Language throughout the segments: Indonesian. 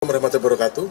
Warahmatullahi wabarakatuh.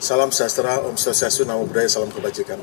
Salam sejahtera, Om Swastiastu, Namo Buddhaya, salam kebajikan.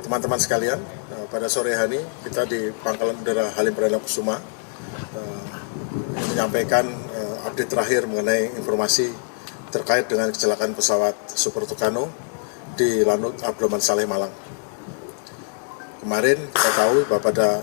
Teman-teman sekalian, pada sore hari kita di Pangkalan Udara Halim Perdana Kusuma menyampaikan update terakhir mengenai informasi terkait dengan kecelakaan pesawat Super Tucano di Lanut Abdurrahman Saleh, Malang. Kemarin kita tahu bahwa pada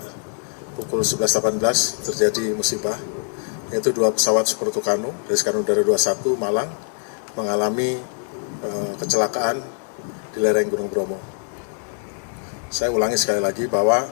pukul 11.18 terjadi musibah, yaitu dua pesawat Super Tucano dari Skadron Udara 21 Malang mengalami kecelakaan di lereng Gunung Bromo. Saya ulangi sekali lagi bahwa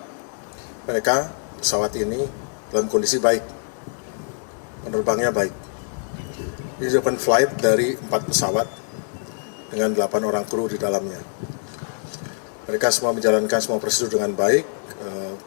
mereka, pesawat ini dalam kondisi baik, penerbangnya baik. Ini open flight dari 4 pesawat dengan 8 orang kru di dalamnya. Mereka semua menjalankan semua prosedur dengan baik,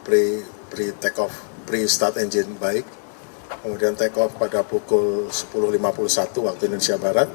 pre-take off, pre-start engine baik. Kemudian take off pada pukul 10.51 waktu Indonesia Barat.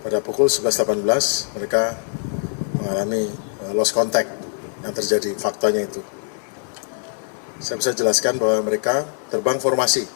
Pada pukul 11.18 mereka mengalami lost contact yang terjadi, faktanya itu. Saya bisa jelaskan bahwa mereka terbang formasi.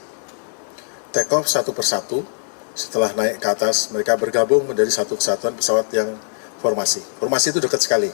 Take off satu persatu, setelah naik ke atas mereka bergabung menjadi satu kesatuan pesawat yang formasi. Formasi itu dekat sekali.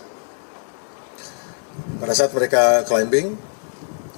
Pada saat mereka climbing,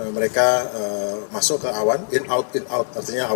mereka masuk ke awan, in out, artinya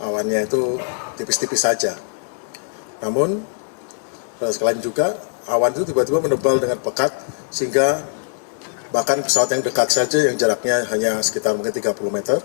awannya itu tipis-tipis saja. Namun sekalian juga awan itu tiba-tiba menebal dengan pekat sehingga bahkan pesawat yang dekat saja yang jaraknya hanya sekitar mungkin 30 meter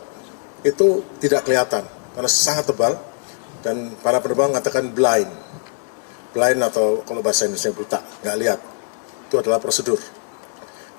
itu tidak kelihatan karena sangat tebal, dan para penerbang mengatakan blind atau kalau bahasa Indonesia buta, nggak lihat. Itu adalah prosedur.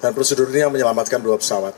Dan prosedur ini yang menyelamatkan dua pesawat.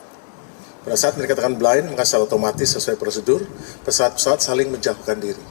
Pada saat mereka katakan blind, maka secara otomatis sesuai prosedur, pesawat-pesawat saling menjauhkan diri.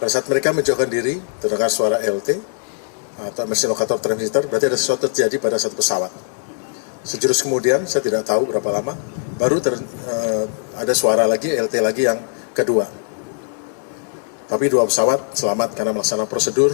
Pada saat mereka menjauhkan diri, terdengar suara LT, atau emergency locator transmitter, berarti ada sesuatu terjadi pada satu pesawat. Sejurus kemudian, saya tidak tahu berapa lama, baru ada suara lagi, LT lagi yang kedua. Tapi dua pesawat selamat karena melaksanakan prosedur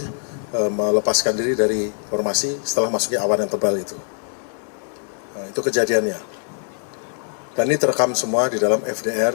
melepaskan diri dari formasi setelah masuknya awan yang tebal itu. Itu kejadiannya. Dan ini terekam semua di dalam FDR,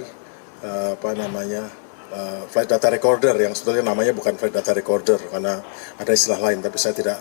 flight data recorder, yang sebetulnya namanya bukan flight data recorder karena ada istilah lain, tapi saya tidak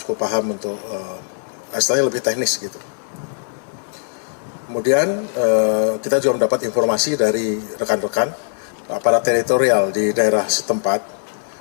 cukup paham untuk istilahnya lebih teknis gitu. Kemudian kita juga mendapat informasi dari rekan-rekan aparat teritorial di daerah setempat,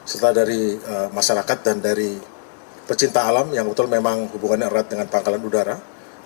serta dari masyarakat dan dari pecinta alam yang betul memang hubungannya erat dengan Pangkalan Udara.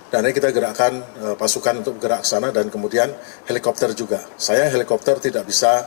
Dan ini kita gerakkan pasukan untuk bergerak ke sana dan kemudian helikopter juga. Saya helikopter tidak bisa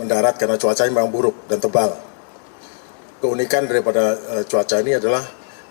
mendarat karena cuacanya memang buruk dan tebal. Keunikan daripada cuaca ini adalah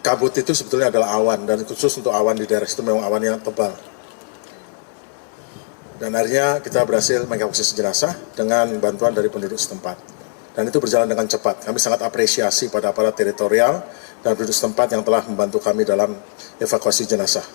kabut itu sebetulnya adalah awan, dan khusus untuk awan di daerah itu memang awan yang tebal. Dan akhirnya kita berhasil mengevakuasi jenazah dengan bantuan dari penduduk setempat. Dan itu berjalan dengan cepat. Kami sangat apresiasi pada aparat teritorial dan penduduk setempat yang telah membantu kami dalam evakuasi jenazah.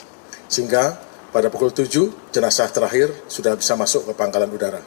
Sehingga pada pukul 7 jenazah terakhir sudah bisa masuk ke Pangkalan Udara.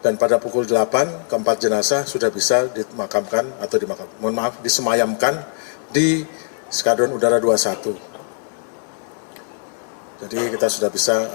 Dan pada pukul 8 keempat jenazah sudah bisa disemayamkan di Skadron Udara 21. Jadi kita sudah bisa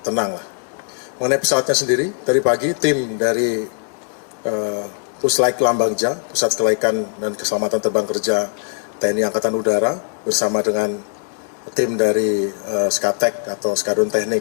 tenang lah. Mengenai pesawatnya sendiri, tadi pagi tim dari Puslaik Lambangja, Pusat Kelaikan dan Keselamatan Terbang Kerja TNI Angkatan Udara, bersama dengan tim dari Skatek atau Skadron Teknik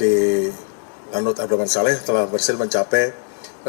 di Lanut Abdurrahman Saleh telah berhasil mencapai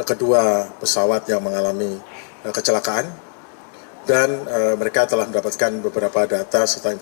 kedua pesawat yang mengalami kecelakaan, dan mereka telah mendapatkan beberapa data serta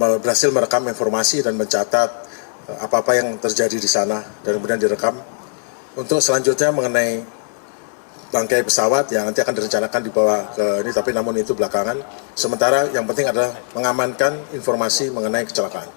berhasil merekam informasi dan mencatat apa-apa yang terjadi di sana dan kemudian direkam. Untuk selanjutnya mengenai bangkai pesawat yang nanti akan direncanakan dibawa ke ini, tapi namun itu belakangan. Sementara yang penting adalah mengamankan informasi mengenai kecelakaan.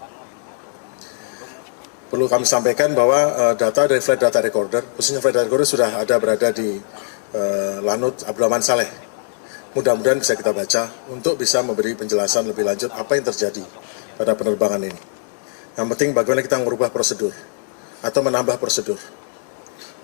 Perlu kami sampaikan bahwa data dari flight data recorder, khususnya flight data recorder sudah ada berada di Lanut Abdurrahman Saleh. Mudah-mudahan bisa kita baca untuk bisa memberi penjelasan lebih lanjut apa yang terjadi pada penerbangan ini. Yang penting bagaimana kita merubah prosedur atau menambah prosedur.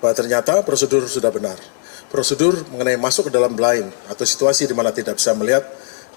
Bahwa ternyata prosedur sudah benar. Prosedur mengenai masuk ke dalam blind atau situasi di mana tidak bisa melihat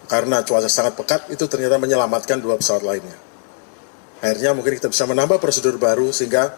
karena cuaca sangat pekat itu ternyata menyelamatkan dua pesawat lainnya. Akhirnya mungkin kita bisa menambah prosedur baru sehingga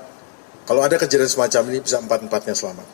kalau ada kejadian semacam ini bisa empat-empatnya selamat.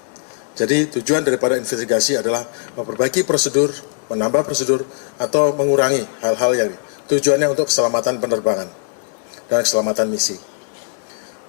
Jadi tujuan daripada investigasi adalah memperbaiki prosedur, menambah prosedur, atau mengurangi hal-hal yang tujuannya untuk keselamatan penerbangan dan keselamatan misi.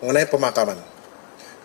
Mengenai pemakaman,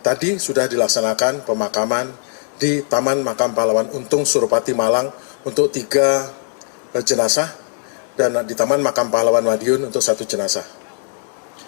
tadi sudah dilaksanakan pemakaman di Taman Makam Pahlawan Untung Suropati Malang untuk 3 jenazah dan di Taman Makam Pahlawan Madiun untuk 1 jenazah.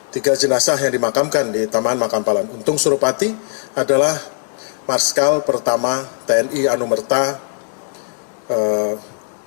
3 jenazah yang dimakamkan di Taman Makam Pahlawan Untung Suropati adalah Marskal Pertama TNI Anumerta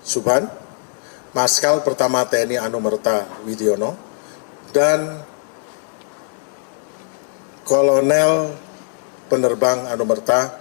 Subhan, Marskal Pertama TNI Anumerta Widiono, dan Kolonel Penerbang Anumerta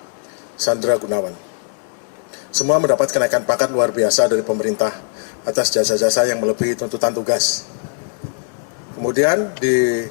Sandra Gunawan. Semua mendapat kenaikan pangkat luar biasa dari pemerintah atas jasa-jasa yang melebihi tuntutan tugas. Kemudian di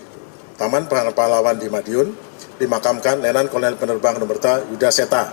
Taman Pahlawan di Madiun dimakamkan Letnan Kolonel Penerbang Anumerta Yuda Seta.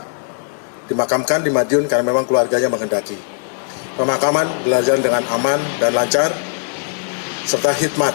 Dimakamkan di Madiun karena memang keluarganya menghendaki. Pemakaman berjalan dengan aman dan lancar serta hikmat.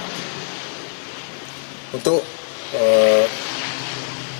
Untuk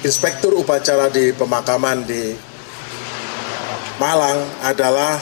inspektur upacara di pemakaman di Malang adalah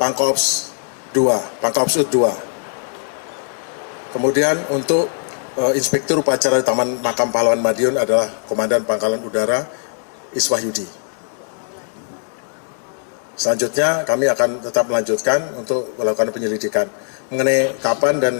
Pangkops 2, Pangkops 2. Kemudian untuk inspektur upacara di Taman Makam Pahlawan Madiun adalah Komandan Pangkalan Udara Iswahyudi. Selanjutnya kami akan tetap melanjutkan untuk melakukan penyelidikan mengenai kapan dan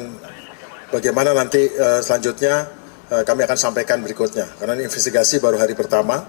bagaimana nanti selanjutnya kami akan sampaikan berikutnya. Karena ini investigasi baru hari pertama,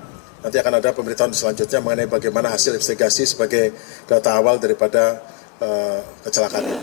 nanti akan ada pemberitahuan selanjutnya mengenai bagaimana hasil investigasi sebagai data awal daripada kecelakaan ini.